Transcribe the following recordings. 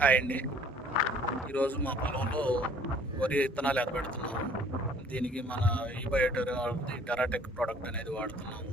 Hi అండి. ఈరోజు మా పొలంలో వరి విత్తనాలు ఎరబెడుతున్నాము. దీనికి మన టెరాటెక్ ప్రోడక్ట్ అనేది వాడుతున్నాము.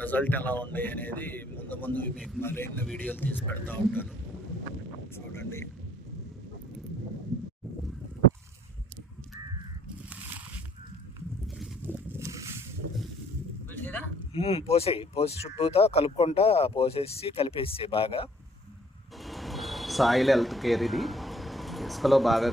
రిజల్ట్ ఎలా ఉన్నాయి అనేది ముందు ముందు మీకు మరిన్ని వీడియోలు తీసి పెడతా ఉంటాను, చూడండి. పోసి చుట్టూతా కలుపుకుంటా పోసేసి కలిపేసి బాగా సాయిల్ హెల్త్ కేర్ ఇది ఇసుకలో బాగా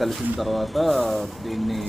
కలిపిన తర్వాత దీన్ని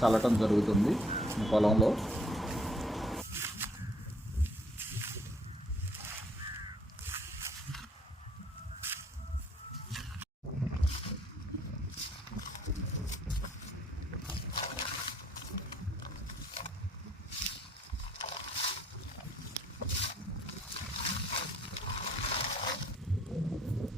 చల్లటం జరుగుతుంది పొలంలో.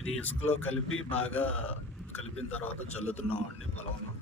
ఇది ఇసుకలో బాగా కలిపిన తర్వాత చల్లుతున్నాం అండి పొలంలో.